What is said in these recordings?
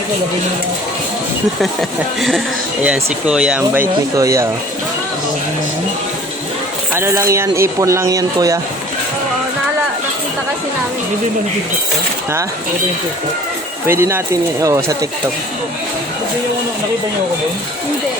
ito, lagay nyo lang. Ayan, si Kuya. Ang bait ni Kuya. Oh. Ano lang yan? Ipon lang yan, Kuya. Oo, nakita kasi namin. Hindi ba nag-tiktok ko? Ha? Ito yung tiktok. Pwede natin, sa TikTok. Kasi yung nakita nyo ako doon? Hindi.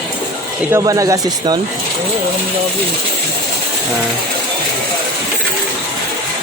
Ikaw ba nag-assist nun? Oo, walang lagi. Ah.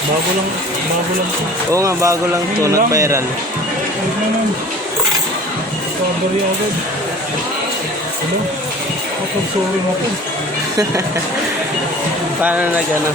Bago lang po. Oo nga, bago lang to, nag-viral. Huwag naman. Strawberry agad. Hello? Kapag sorry na po. Paano nag-ano?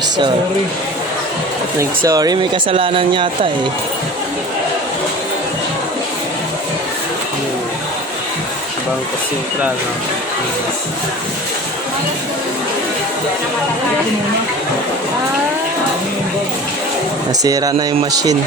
Sorry. Nag-sorry, may kasalanan yata eh. Bangko Sentral, no? Nasira na yung machine.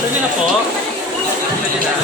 Pwede na po? Pwede na?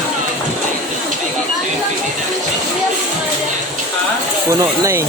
Puno na eh.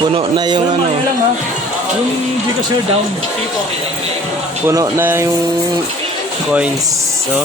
Puno na yung ano. Lang ha. Yung Gcash down. Puno na yung coins. So,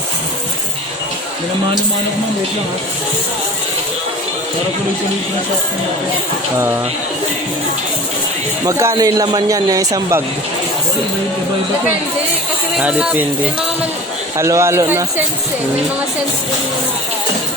Minamano-mano ko man. Wait lang ha. Para tuloy-tuloy na shop na. magkano yung laman yan, yung isang bag? Iba-iba po. Depende. Kasi may Depende. may mga Halo-halo na. 5 cents eh. May mga cents din yun.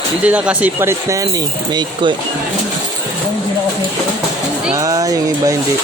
Hindi na kasi parit na yan eh. May Hindi na kasi ito. Hindi. yung iba hindi.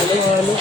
Wala yung halo.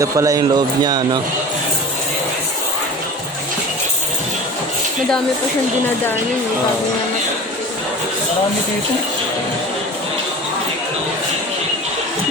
Ito pala yung loob niya, no? Madami pa siyang dinadaan yun. Bago naman. Marami dito.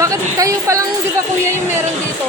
Bakit kayo pa lang, di ba kuya, yung meron dito?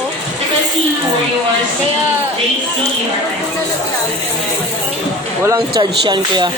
Kaya, Walang charge yan, kuya.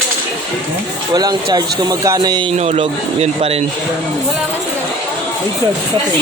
Walang charge. Kung magkano yung inulog, yun pa rin. wala nga sila. Ay, charge kape.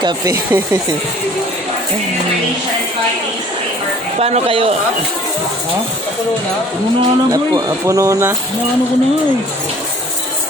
Kape. Paano kayo? Ha? Puno na lang po eh. Puno na. Inaano ko na nga eh.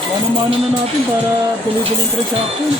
Mano-mano na natin para tuloy-tuloy yung transaction.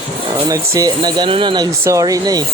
Nag-sorry na eh.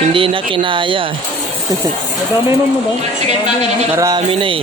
Hindi na kinaya. Nadamay man mo ba? Marami na eh.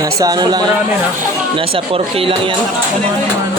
Nasa ano lang, Marami ha? nasa 4K lang yan. Mano-mano.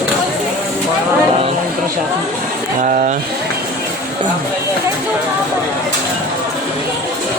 Para yung transaction.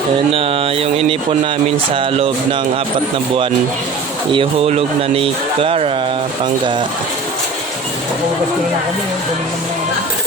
Yun yung inipon namin sa loob ng 4 na buwan. Ihulog na ni Clara Pangga. Pagkakas ko na lang kami. Galing naman lang ako.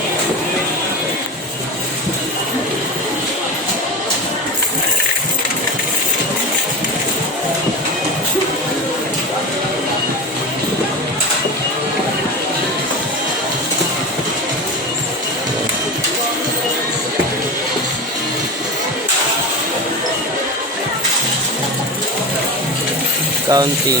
Counting.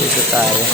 Dito tayo.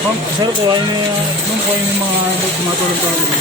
Ma'am, sir, kuhain niyo yung mga tumatulong-tulong.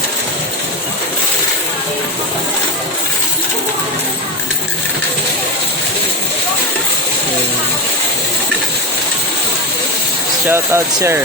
Shout out, sir.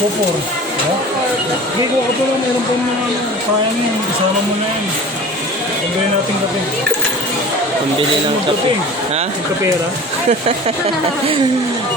Kupor. Hindi ko ako lang, meron pa mga sayang yan. Isama mo na yan. Pagbayin natin kape. Pambili ng kape. Ha? Yung kapera.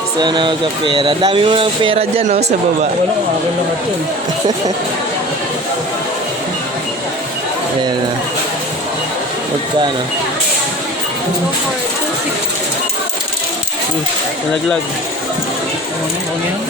So, magkapera. Dami mo ng pera dyan, no, sa baba. Wala, akin lang at yun. Ayan na. Magkano? Nalaglag. Ano yan?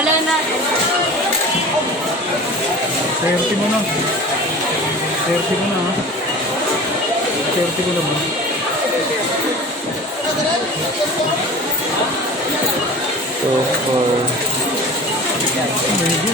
Wala na. 30 mo na. 30 mo na ha. 30 ko naman. So, for... Maybe.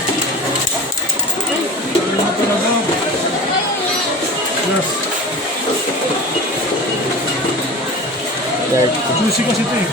Ano talaga? Yes. Juicy kasi ito eh.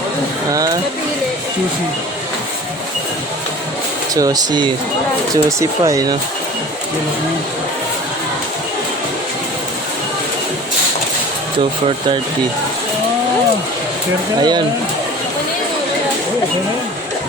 Ah, Napili. Juicy. juicy. Juicy pa eh, no? Two for 30. Ah, share ka na. Ayun. Ako na yun. Oh, okay na.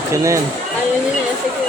Ito na yan. Ayaw niya na. Sige.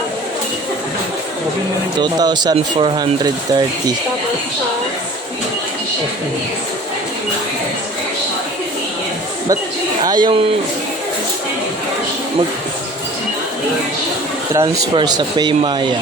Okay na rin. 2,430. Tapos sa... Ba't yung mag transfer sa Paymaya?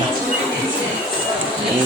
Okay.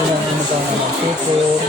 Wala, ano pa nga. Super.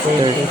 30.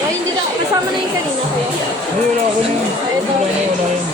Ay, hindi na. Kasama na yung kanina kayo. Ay, wala ako na yun. Wala na, wala yun.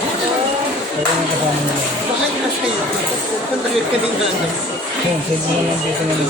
Wala na kasama na yun. Yan, send mo na lang dito na lang.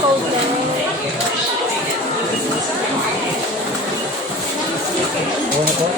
Cold na. Wala pa?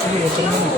Sige, ito mo na.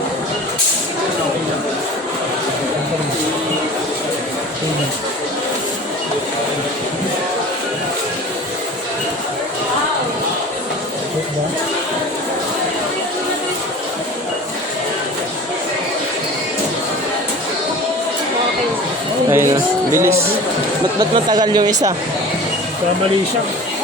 Ayun na. Bilis. Ba't matagal yung isa? Kamali siya.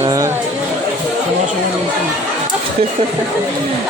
Ah. Sumasunod yung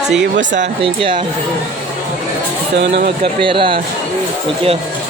Sige boss ha. Thank you ha. Gusto mo na magkapera. Thank you.